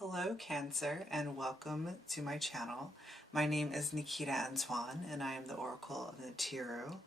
Hello Cancer and welcome to my channel. My name is Nikita Antoine and I am the Oracle of neteru,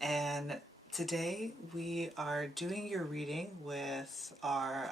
and today we are doing your reading with our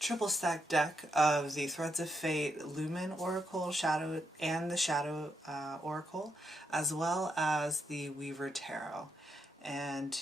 triple stack deck of the Threads of Fate Lumen Oracle Shadow and the Shadow Oracle, as well as the Weaver Tarot. And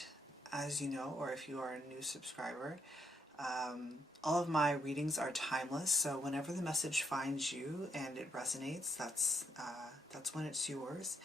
as you know, or if you are a new subscriber, all of my readings are timeless, so whenever the message finds you and it resonates, that's when it's yours.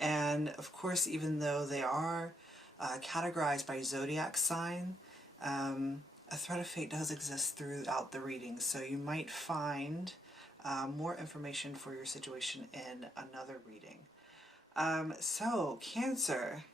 And of course, even though they are categorized by zodiac sign, a thread of fate does exist throughout the reading, so you might find more information for your situation in another reading. So, Cancer,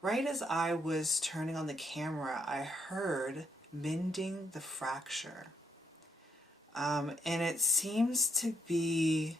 right as I was turning on the camera, I heard mending the fracture. And it seems to be,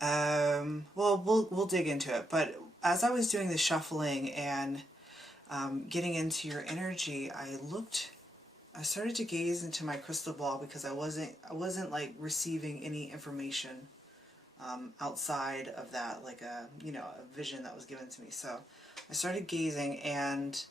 well, we'll dig into it, but as I was doing the shuffling and getting into your energy, I started to gaze into my crystal ball because I wasn't like receiving any information outside of that, like a vision that was given to me. So I started gazing, and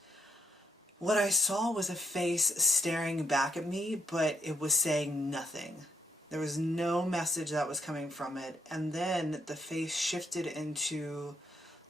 what I saw was a face staring back at me, but it was saying nothing. There was no message that was coming from it. And then the face shifted into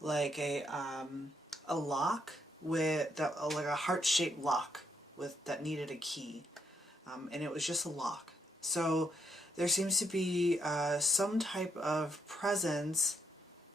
like a lock with that, like a heart-shaped lock that needed a key, and it was just a lock. So there seems to be some type of presence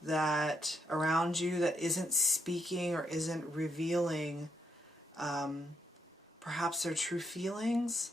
that around you that isn't speaking or isn't revealing perhaps their true feelings,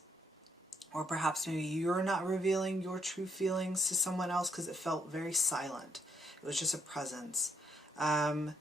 or perhaps maybe you're not revealing your true feelings to someone else because it felt very silent. It was just a presence. And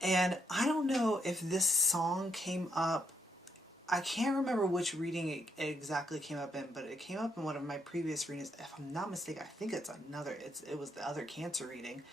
I don't know if this song came up. I can't remember which reading it exactly came up in, but it came up in one of my previous readings. If I'm not mistaken, I think it's another. It was the other Cancer reading.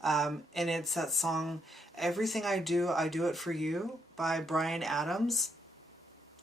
And it's that song, Everything I Do It For You by Bryan Adams.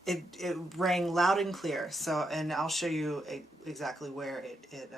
It rang loud and clear. So, and I'll show you exactly where it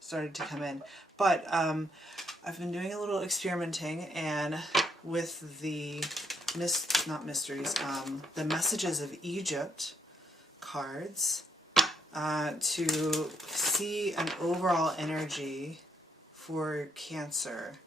started to come in. But I've been doing a little experimenting, and with the the Messages of Egypt cards, to see an overall energy for Cancer.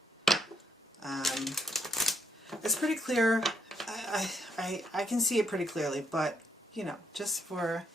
It's pretty clear. I can see it pretty clearly, but just for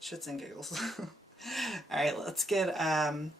shits and giggles. Alright, let's get an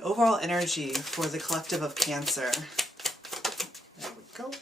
overall energy for the collective of Cancer. There we go.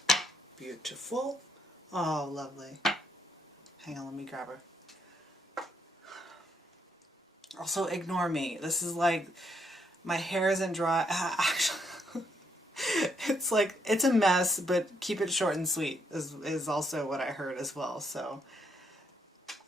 Beautiful. Oh, lovely. Hang on, let me grab her. Also, ignore me. This is like, my hair isn't dry. Actually, it's like, it's a mess, but keep it short and sweet is also what I heard as well. So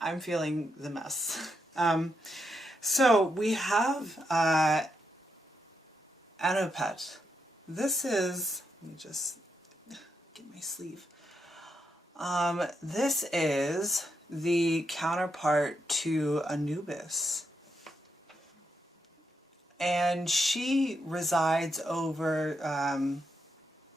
I'm feeling the mess. So we have Anopet. This is, let me just get my sleeve. This is the counterpart to Anubis. And she resides over, I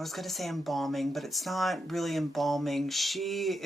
was going to say embalming, but it's not really embalming. She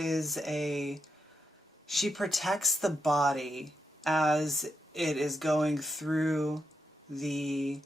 protects the body as it is going through the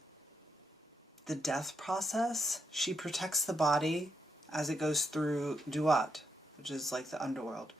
death process. She protects the body as it goes through Duat, which is like the underworld.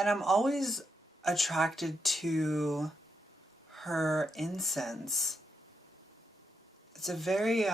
And I'm always attracted to her incense. It's a very,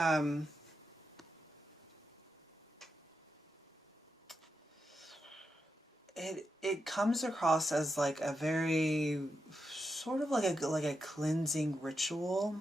it comes across as like a very, sort of like a cleansing ritual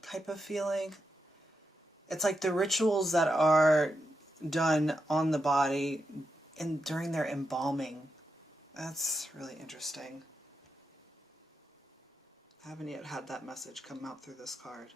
type of feeling. It's like the rituals that are done on the body during their embalming. That's really interesting. I haven't yet had that message come out through this card.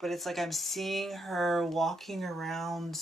but it's like I'm seeing her walking around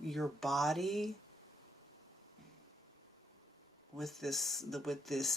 your body with this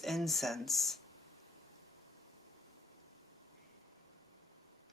incense.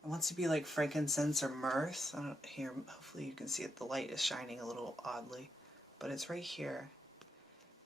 It wants to be like frankincense or myrrh. I don't here. Hopefully you can see it. The light is shining a little oddly, but it's right here,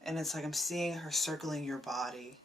and it's like I'm seeing her circling your body.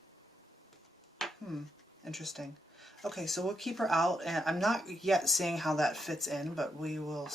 Interesting. Okay, so we'll keep her out, and I'm not yet seeing how that fits in, but we'll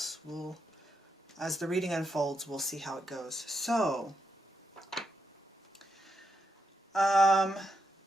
as the reading unfolds, we'll see how it goes. So,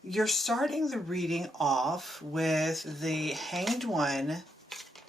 you're starting the reading off with the Hanged One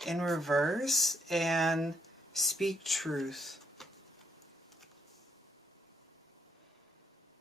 in reverse and Speak Truth.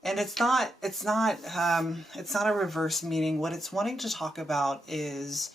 And it's not a reverse meaning. What it's wanting to talk about is,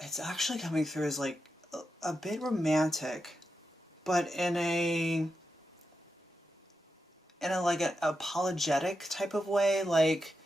it's actually coming through as like a bit romantic, but in a like an apologetic type of way, like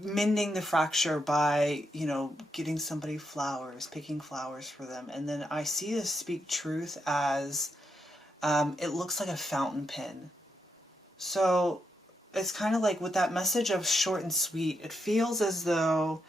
mending the fracture by, you know, getting somebody flowers, picking flowers for them. And then I see this Speak Truth as it looks like a fountain pen. So it's kind of like with that message of short and sweet, it feels as though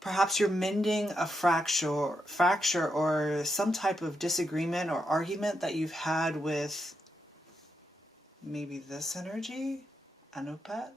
perhaps you're mending a fracture or some type of disagreement or argument that you've had with maybe this energy, Anupat,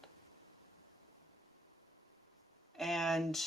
and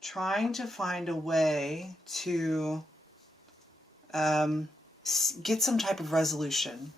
trying to find a way to get some type of resolution,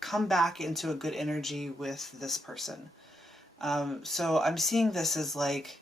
come back into a good energy with this person. So I'm seeing this as like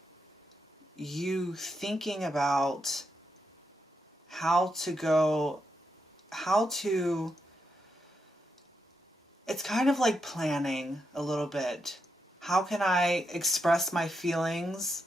you thinking about how to, it's kind of like planning a little bit. How can I express my feelings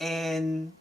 in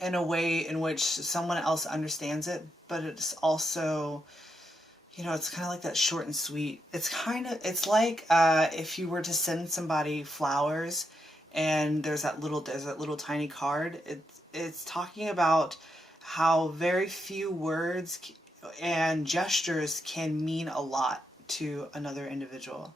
a way in which someone else understands it, but it's also, you know, it's kind of like that short and sweet. It's like if you were to send somebody flowers and there's that little tiny card. It's talking about how very few words and gestures can mean a lot to another individual.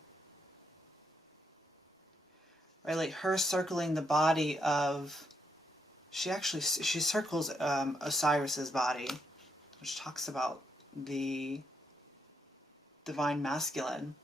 Right, like her circling the body of, she circles Osiris's body, which talks about the divine masculine.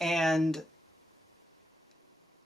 And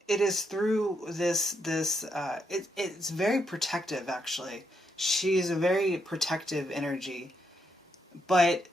it is through it's very protective, actually. She's a very protective energy, but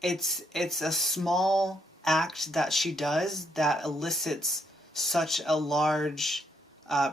it's a small act that she does that elicits such a large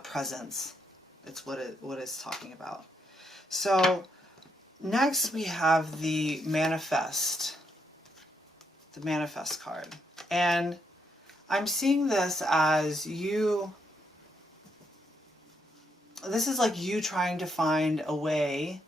presence. It's what it's talking about. So next we have the manifest card, and I'm seeing this as you. This is like you trying to find a way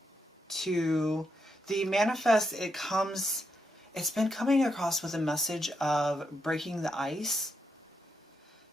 to the manifest. It's been coming across with a message of breaking the ice.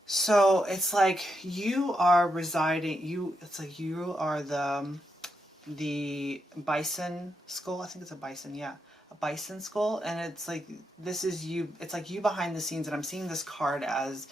So it's like you are it's like you are the bison skull. I think it's a bison, yeah. A bison skull, and it's like this is you. It's like you behind the scenes, and I'm seeing this card as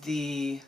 the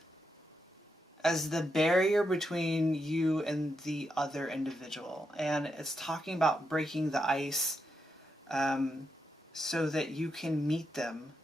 barrier between you and the other individual, and it's talking about breaking the ice, so that you can meet them.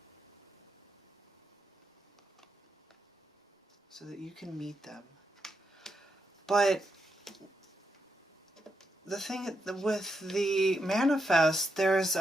But the thing with the manifest, there's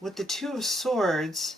with the Two of Swords,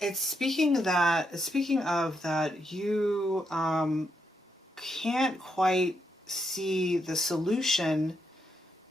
it's speaking of that you can't quite see the solution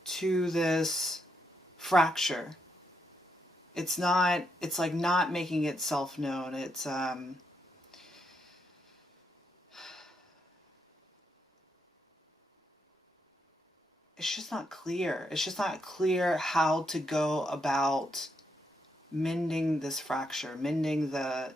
to this fracture. It's like not making itself known. It's just not clear. It's just not clear how to go about mending this fracture, mending the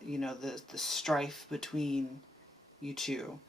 strife between you too.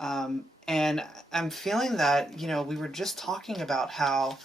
And I'm feeling that, we were just talking about how,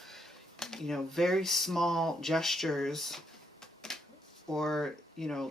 very small gestures, or,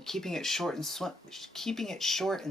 keeping it short and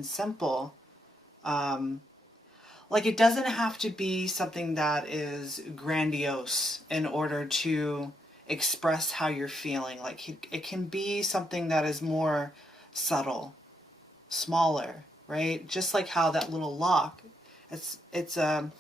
simple. Like, it doesn't have to be something that is grandiose in order to express how you're feeling. Like, it can be something that is more subtle, smaller, right? Just like how that little lock, it's a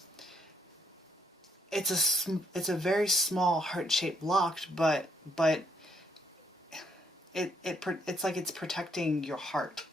very small heart-shaped lock, but it's like it's protecting your heart.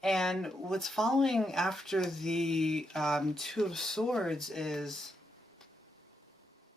And what's following after the Two of Swords is,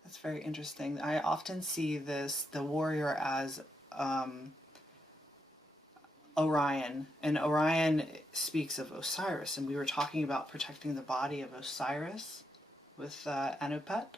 that's very interesting. I often see the warrior as Orion, and Orion speaks of Osiris, and we were talking about protecting the body of Osiris with Anupet.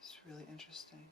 It's really interesting.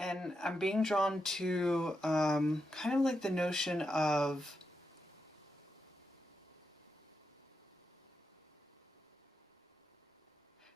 And I'm being drawn to kind of like the notion of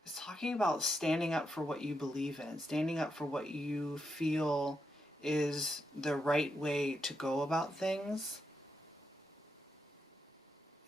it's talking about standing up for what you believe in, standing up for what you feel is the right way to go about things,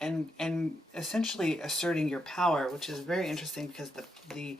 and essentially asserting your power, which is very interesting because the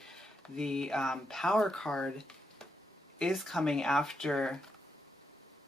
power card is coming after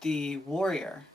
the warrior.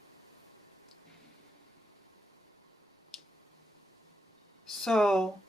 So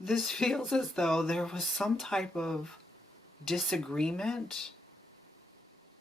this feels as though there was some type of disagreement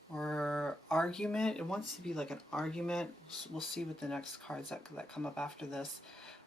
or argument. It wants to be like an argument. We'll see with the next cards that come up after this.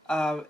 And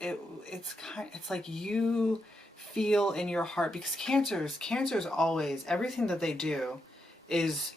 it's like you feel in your heart, because cancers always, everything that they do is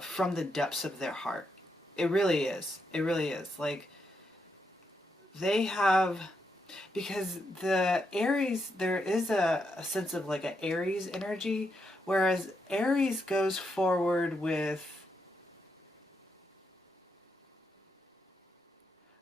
from the depths of their heart. It really is. It really is. Like, they have, because the Aries, there is a sense of like an Aries energy, whereas Aries goes forward with,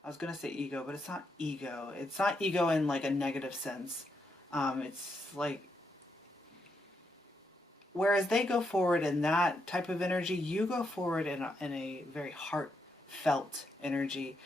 I was going to say ego, but it's not ego. It's not ego in like a negative sense. It's like, whereas they go forward in that type of energy, you go forward in a very heartfelt energy.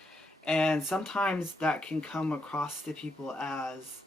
And sometimes that can come across to people as,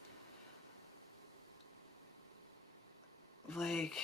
like,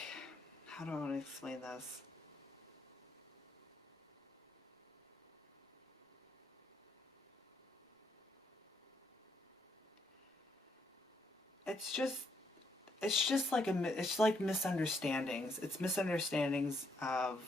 how do I want to explain this? It's just like it's like misunderstandings. It's misunderstandings of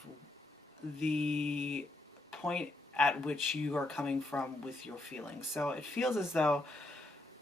the point at which you are coming from with your feelings. So it feels as though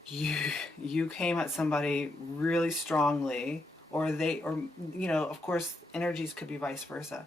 you came at somebody really strongly, or of course energies could be vice versa,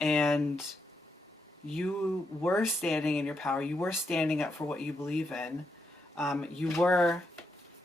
and you were standing in your power. You were standing up for what you believe in. You were,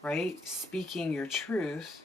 right, speaking your truth,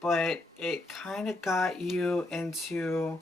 but it kind of got you into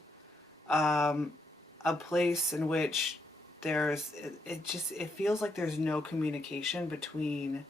a place in which it feels like there's no communication between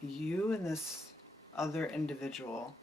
you and this other individual.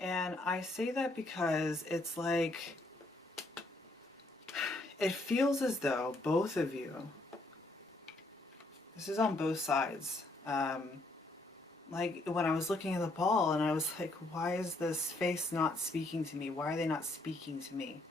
And I say that because it's like, it feels as though both of you, this is on both sides, like when I was looking at the ball and I was like, why is this face not speaking to me? Why are they not speaking to me?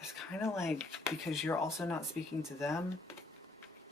It's kind of like, because you're also not speaking to them,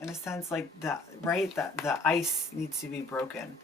in a sense, like that, right? That the ice needs to be broken.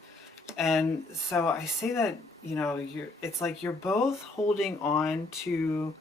And so I say that, it's like you're both holding on to,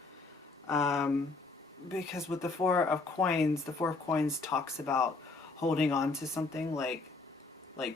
because with the Four of Coins talks about holding on to something like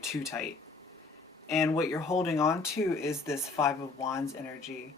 too tight. And what you're holding on to is this Five of Wands energy.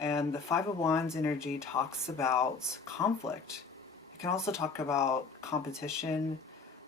And the Five of Wands energy talks about conflict. It can also talk about competition.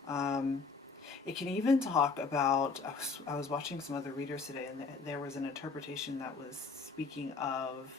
It can even talk about, I was watching some other readers today, and there was an interpretation that was speaking of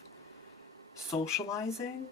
socializing.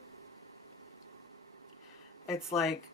It's like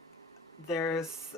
there's,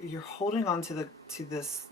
you're holding on to this.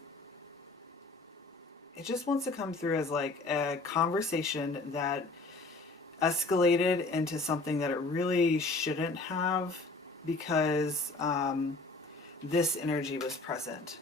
It just wants to come through as like a conversation that escalated into something that it really shouldn't have, because this energy was present.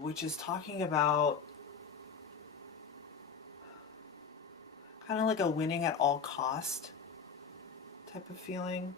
Which is talking about kind of like a winning at all cost type of feeling.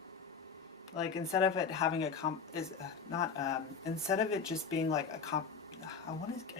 Like instead of it having a instead of it just being like I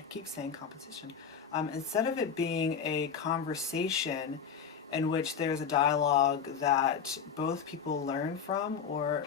keep saying competition. Instead of it being a conversation in which there's a dialogue that both people learn from, or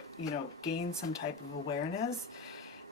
gain some type of awareness,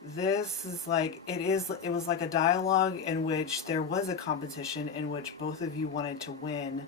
this is like it was like a dialogue in which there was a competition in which both of you wanted to win,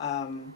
and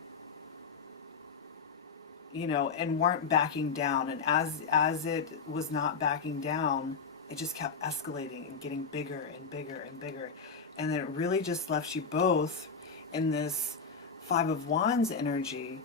weren't backing down. And as it was not backing down, it just kept escalating and getting bigger and bigger and bigger. And then it really just left you both in this Five of Wands energy.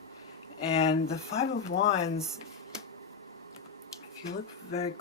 And the Five of Wands, if you look very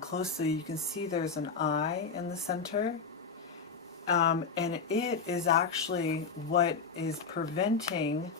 closely, you can see there's an eye in the center. And it is actually what is preventing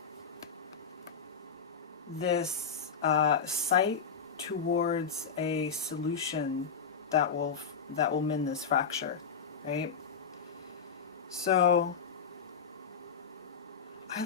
this sight towards a solution that will mend this fracture, right? So I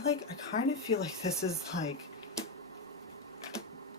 kind of feel like this is like,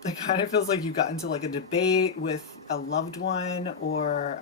it kind of feels like you got into like a debate with a loved one, or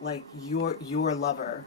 like your lover,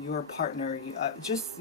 your partner, just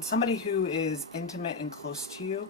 somebody who is intimate and close to you.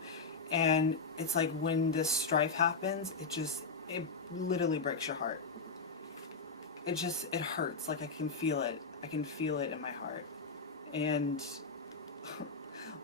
And it's like when this strife happens, it literally breaks your heart. It hurts. Like I can feel it in my heart. And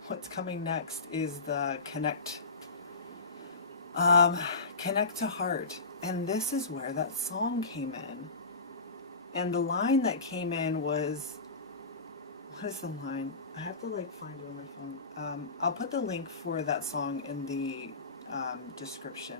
what's coming next is the connect to heart. And this is where that song came in. And the line that came in was, what is the line? I have to find it on my phone. I'll put the link for that song in the description.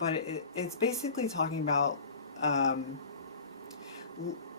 But it's basically talking about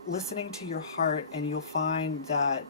listening to your heart, and you'll find that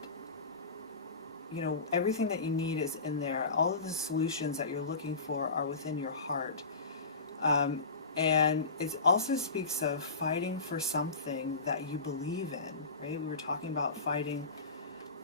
everything that you need is in there. All of the solutions that you're looking for are within your heart. And it also speaks of fighting for something that you believe in, right? We were talking about fighting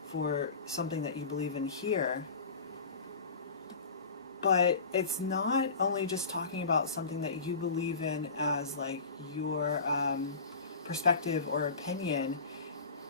for something that you believe in here. But it's not only just talking about something that you believe in as like your perspective or opinion.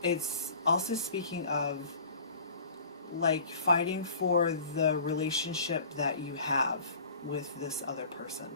It's also speaking of like fighting for the relationship that you have with this other person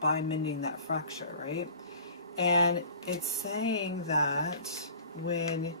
by mending that fracture, right? And it's saying that when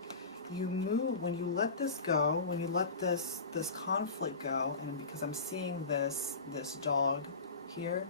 you let this go, when you let this conflict go, and because I'm seeing this dog here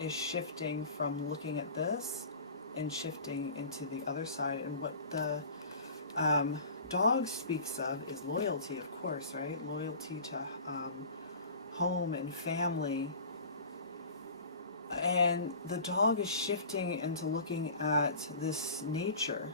is shifting from looking at this and shifting into the other side, and what the dog speaks of is loyalty, of course, right? Loyalty to home and family. And the dog is shifting into looking at this nature.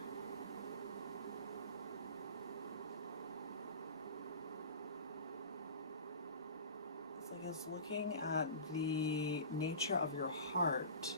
It's like it's looking at the nature of your heart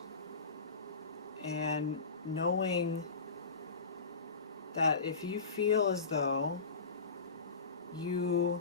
and knowing that if you feel as though you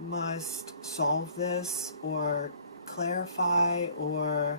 must solve this or clarify or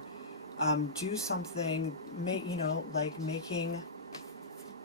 do something, making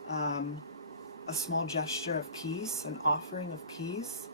a small gesture of peace, an offering of peace,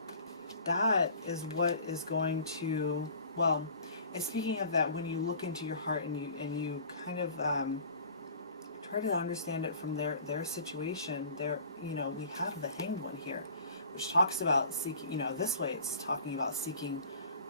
that is what is going to, it's speaking of that when you look into your heart and you kind of try to understand it from their situation. We have the Hanged One here, which talks about seeking. This way it's talking about seeking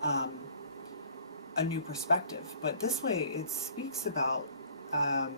a new perspective, but this way it speaks about. Well,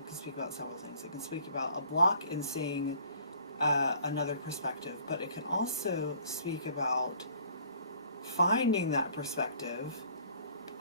it can speak about several things. It can speak about a block in seeing another perspective, but it can also speak about finding that perspective.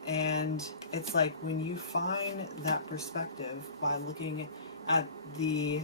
And it's like when you find that perspective by looking at the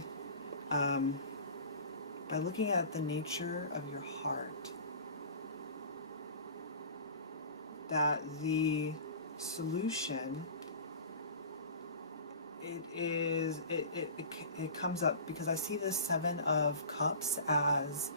nature of your heart, that the solution it comes up, because I see this Seven of Cups as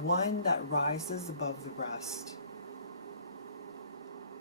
one that rises above the rest.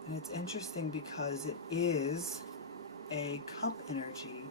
And it's interesting because it is a cup energy.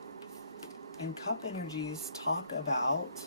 And cup energies talk about,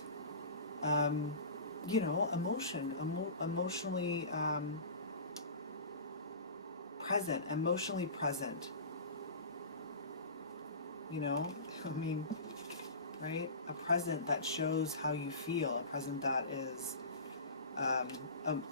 emotionally present. Right? A present that shows how you feel, a present that is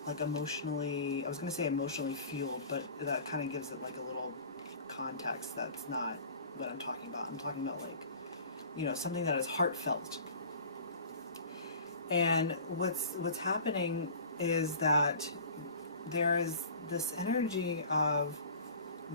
like emotionally, I was going to say emotionally fueled, but that kind of gives it like a little context. That's not what I'm talking about. I'm talking about like, something that is heartfelt. And what's happening is that there is this energy of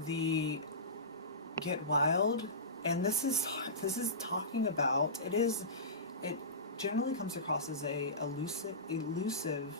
the get wild, and this is talking about, it generally comes across as a elusive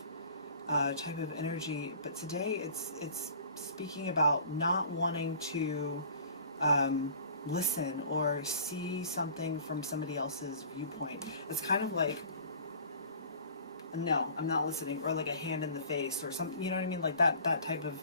type of energy, but today it's speaking about not wanting to listen or see something from somebody else's viewpoint. It's kind of like, no, I'm not listening, or like a hand in the face or something, you know what I mean? Like that type of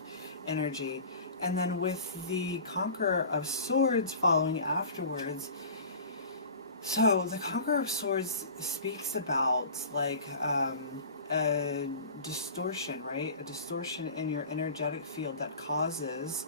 energy. And then with the Conqueror of Swords following afterwards, so the Conqueror of Swords speaks about like a distortion, right? A distortion in your energetic field that causes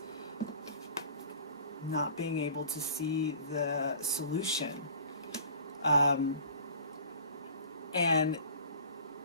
not being able to see the solution. And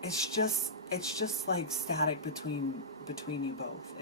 it's just like static between you both.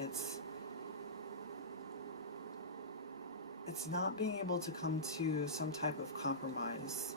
It's not being able to come to some type of compromise.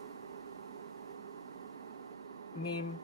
I mean,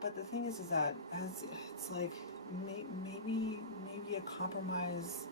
but the thing is that as it's like maybe a compromise.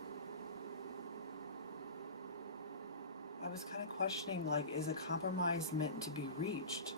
I was kind of questioning, like, is a compromise meant to be reached?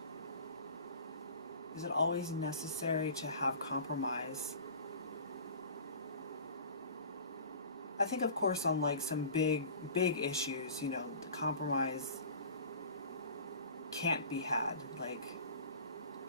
Is it always necessary to have compromise? I think, of course, on like some big issues, the compromise can't be had. Like,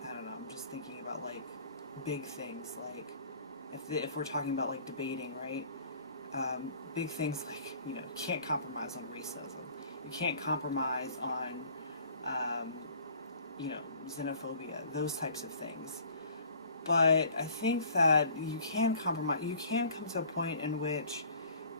I don't know, I'm just thinking about like big things, like if we're talking about like debating, right? Big things like, can't compromise on racism. You can't compromise on, xenophobia, those types of things. But I think that you can compromise. You can come to a point in which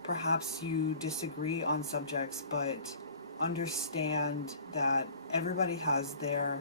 perhaps you disagree on subjects, but understand that everybody has their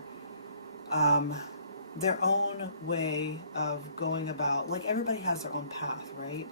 own way of going about, like everybody has their own path, right?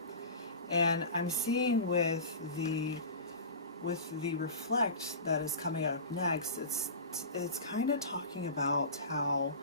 And I'm seeing with the reflect that is coming up next, it's kind of talking about how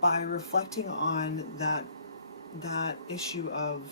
by reflecting on that issue of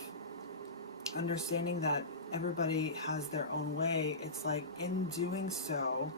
understanding that everybody has their own way, it's like in doing so,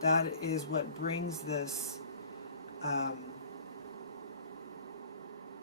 that is what brings this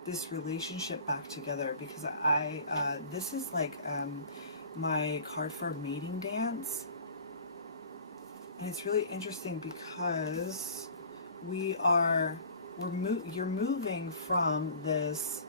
this relationship back together. Because this is like my card for mating dance, and it's really interesting because you're moving from this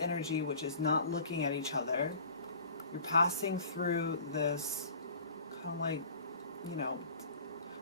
energy, which is not looking at each other. You're passing through this kind of like, you know,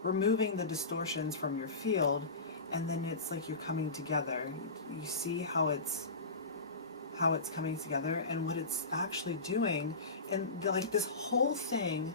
removing the distortions from your field, and then it's like you're coming together. You see how it's coming together and what it's actually doing, and like this whole thing,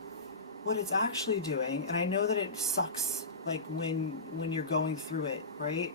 what it's actually doing. And I know that it sucks, like when you're going through it, right?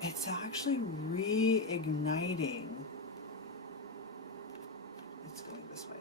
It's actually reigniting. It's going this way.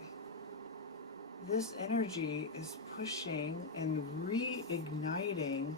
This energy is pushing and reigniting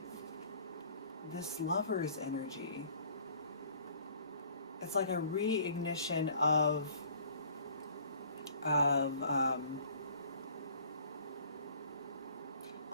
this lover's energy. It's like a reignition of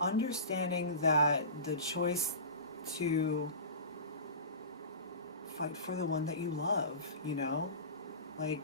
understanding that the choice to fight for the one that you love, you know, like,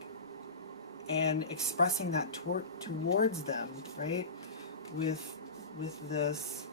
and expressing that towards them, right? With this,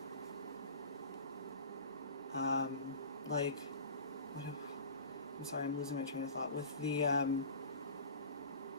like, I'm sorry, I'm losing my train of thought. With the,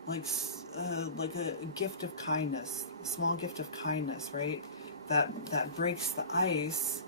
like a gift of kindness, a small gift of kindness, right? That breaks the ice,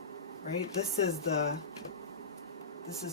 right? This is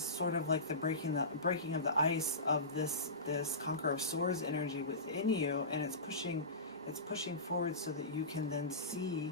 sort of like the breaking of the ice of this Conqueror of Swords energy within you, and it's pushing forward so that you can then see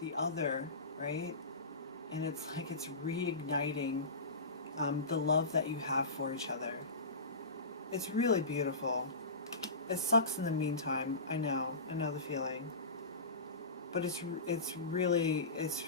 the other, right? And it's like it's reigniting the love that you have for each other. It's really beautiful. It sucks in the meantime. I know the feeling, but it's really it's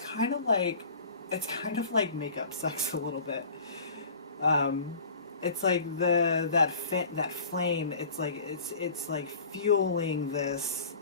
kind of like makeup sucks a little bit. It's like that flame. It's like fueling this.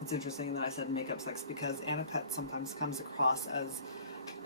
It's interesting that I said makeup sex, because Anapet sometimes comes across as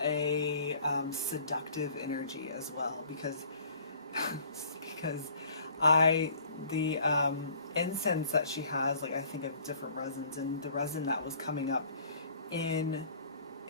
a seductive energy as well, because the incense that she has, like, I think of different resins, and the resin that was coming up in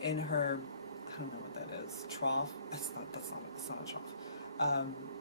her, I don't know what that is, trough. It's not a trough.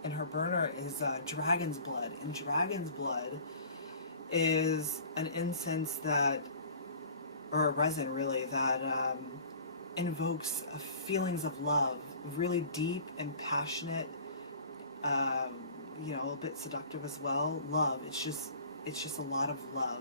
In her burner is dragon's blood, and dragon's blood is an incense that, or a resin really, that invokes feelings of love, really deep and passionate, you know, a little bit seductive as well. Love. It's just a lot of love,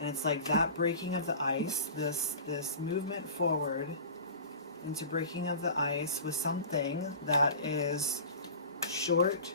and it's like that breaking of the ice, this movement forward into breaking of the ice with something that is short,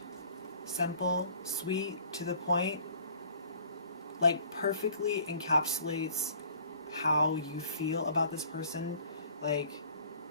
simple, sweet, to the point, like perfectly encapsulates how you feel about this person, like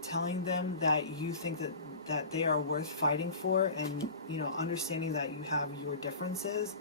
telling them that you think that they are worth fighting for, and, you know, understanding that you have your differences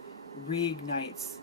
reignites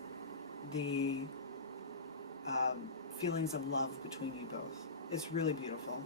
the feelings of love between you both. It's really beautiful.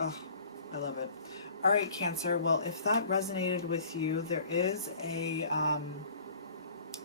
Oh, I love it. All right, Cancer. Well, if that resonated with you, there is a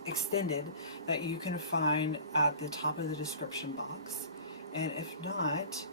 extended that you can find at the top of the description box. And if not,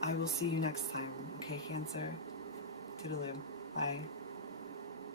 I will see you next time. Okay, Cancer? Toodaloo. Bye.